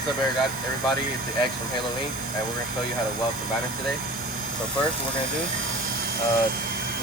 What's up, everybody? It's the X from Halo Inc. and we're going to show you how to weld some banners today. So first, what we're going to do,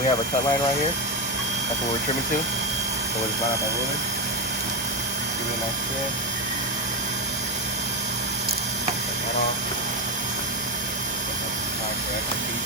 we have a cut line right here. That's what we're trimming to. So we'll just line up our ruler. Give it a nice trim. Take that off. Nice for extra piece.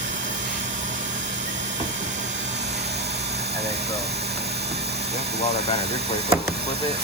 And then so we have to weld our banner this way, so we'll flip it.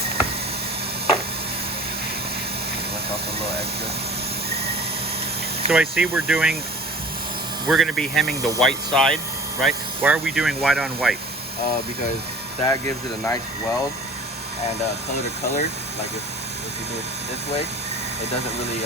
That's also a little extra. So I see we're going to be hemming the white side, right? Why are we doing white on white? Because that gives it a nice weld, and color to color, like if you do it this way, it doesn't really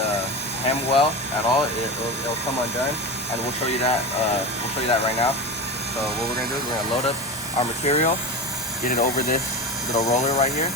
hem well at all. It'll come undone, and we'll show you that. Right now. So what we're gonna do is we're gonna load up our material, get it over this little roller right here.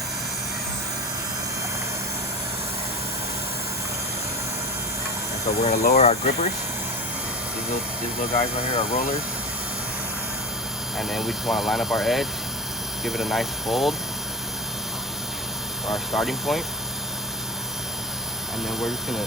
So we're gonna lower our grippers. These little guys right here are rollers. And then we just wanna line up our edge, give it a nice fold for our starting point. And then we're just gonna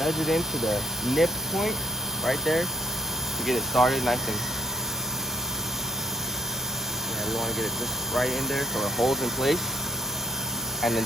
nudge it into the nip point right there to get it started nice and, yeah, we wanna get it just right in there so it holds in place. And then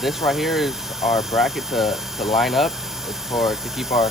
this right here is our bracket to line up. It's to keep our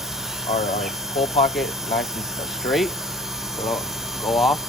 pole pocket nice and straight, so don't go off.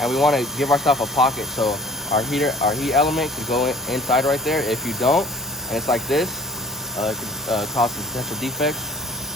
And we want to give ourselves a pocket so our heat element can go inside right there. If you don't, and it's like this, it could cause some potential defects.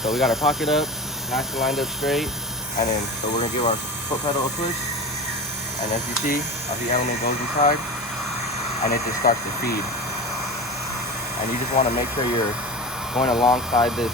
So we got our pocket up, nice and lined up straight, and then so we're gonna give our foot pedal a push. And as you see, our heat element goes inside, and it just starts to feed. And you just want to make sure you're going alongside this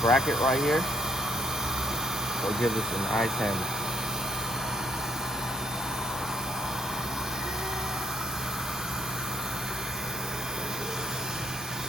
bracket right here, so it gives us a nice hem.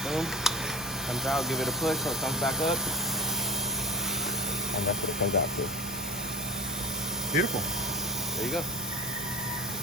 Boom, comes out, give it a push so it comes back up, and that's what it comes out to. Beautiful. There you go.